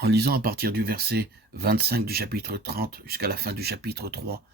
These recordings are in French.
En lisant à partir du verset 25 du chapitre 30 jusqu'à la fin du chapitre 3,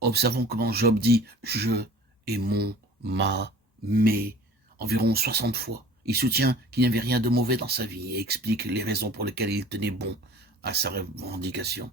observons comment Job dit « je » et « mon »,« ma »,« mes » environ 60 fois. Il soutient qu'il n'y avait rien de mauvais dans sa vie et explique les raisons pour lesquelles il tenait bon à sa revendication.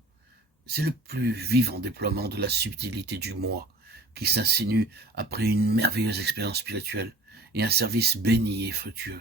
C'est le plus vivant déploiement de la subtilité du moi qui s'insinue après une merveilleuse expérience spirituelle et un service béni et fructueux.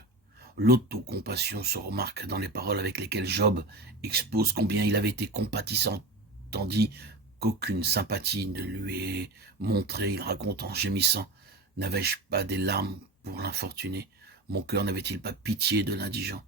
L'autocompassion se remarque dans les paroles avec lesquelles Job expose combien il avait été compatissant, tandis qu'aucune sympathie ne lui est montrée. Il raconte en gémissant « N'avais-je pas des larmes pour l'infortuné? Mon cœur n'avait-il pas pitié de l'indigent?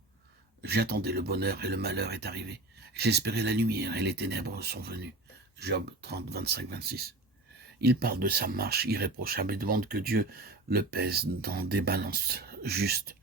J'attendais le bonheur et le malheur est arrivé. J'espérais la lumière et les ténèbres sont venues. » Job 30, 25, 26. Il parle de sa marche irréprochable et demande que Dieu le pèse dans des balances justes,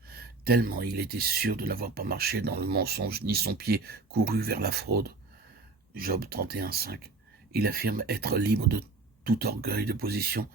tellement il était sûr de n'avoir pas marché dans le mensonge, ni son pied couru vers la fraude. Job 31, 5. Il affirme être libre de tout orgueil de position,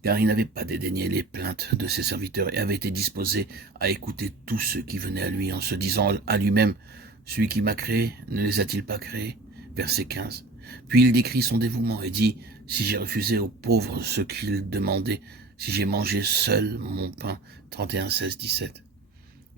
car il n'avait pas dédaigné les plaintes de ses serviteurs et avait été disposé à écouter tous ceux qui venaient à lui en se disant à lui-même « Celui qui m'a créé, ne les a-t-il pas créés ?» Verset 15. Puis il décrit son dévouement et dit « Si j'ai refusé aux pauvres ce qu'ils demandaient, si j'ai mangé seul mon pain » 31, 16, 17.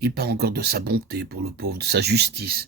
Il parle encore de sa bonté pour le pauvre, de sa justice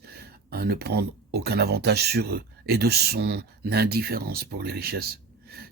à ne prendre aucun avantage sur eux et de son indifférence pour les richesses.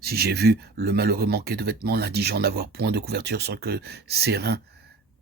Si j'ai vu le malheureux manquer de vêtements, l'indigent n'avoir point de couverture sans que ses reins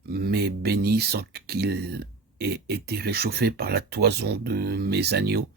m'aient béni, sans qu'il ait été réchauffé par la toison de mes agneaux,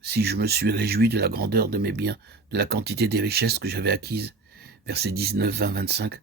si je me suis réjoui de la grandeur de mes biens, de la quantité des richesses que j'avais acquises, versets 19, 20, 25,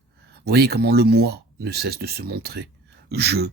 voyez comment le moi ne cesse de se montrer. Je,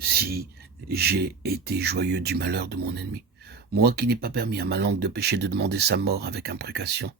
si j'ai été joyeux du malheur de mon ennemi, moi qui n'ai pas permis à ma langue de pécher de demander sa mort avec imprécation,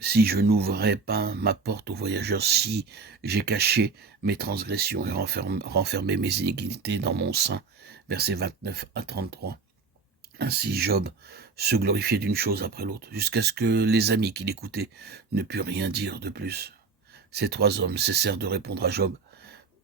si je n'ouvrais pas ma porte aux voyageurs, si j'ai caché mes transgressions et renfermé mes iniquités dans mon sein, versets 29 à 33. Ainsi Job se glorifiait d'une chose après l'autre, jusqu'à ce que les amis qui l'écoutaient ne purent rien dire de plus. Ces trois hommes cessèrent de répondre à Job,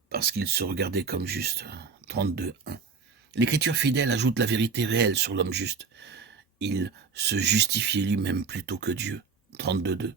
parce qu'ils se regardaient comme justes. 32, 1. L'écriture fidèle ajoute la vérité réelle sur l'homme juste. Il se justifiait lui-même plutôt que Dieu. 32, 2.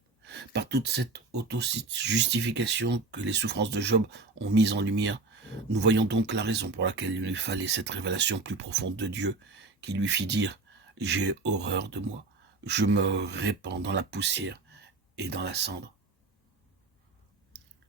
Par toute cette auto-justification que les souffrances de Job ont mise en lumière, nous voyons donc la raison pour laquelle il lui fallait cette révélation plus profonde de Dieu, qui lui fit dire « J'ai horreur de moi, je me répands dans la poussière et dans la cendre. »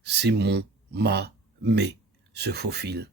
C'est mon, ma, mes se faufile,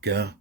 car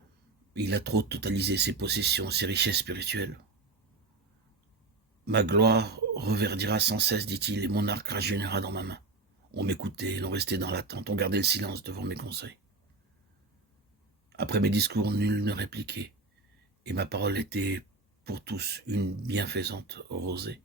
il a trop totalisé ses possessions, ses richesses spirituelles. Ma gloire reverdira sans cesse, dit-il, et mon arc rajeunira dans ma main. On m'écoutait, l'on restait dans l'attente, on gardait le silence devant mes conseils. Après mes discours, nul ne répliquait, et ma parole était pour tous une bienfaisante rosée.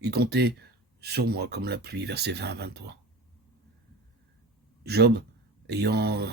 Il comptait sur moi comme la pluie, versets 20 à 23. Job, ayant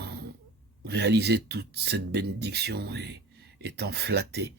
réalisé toute cette bénédiction et étant flatté,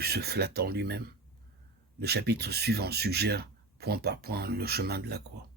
se flattant lui-même, le chapitre suivant suggère point par point le chemin de la croix.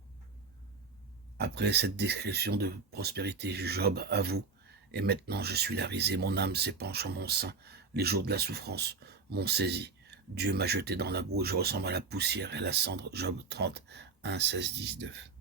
Après cette description de prospérité, Job avoue « Et maintenant je suis la risée, mon âme s'épanche en mon sein, les jours de la souffrance m'ont saisi. Dieu m'a jeté dans la boue et je ressemble à la poussière et à la cendre. » Job 30, 1, 16, 19.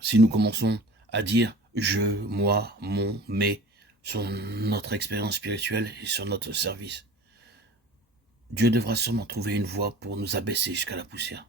Si nous commençons à dire « je »,« moi »,« mon »,« mes » sur notre expérience spirituelle et sur notre service, Dieu devra sûrement trouver une voie pour nous abaisser jusqu'à la poussière.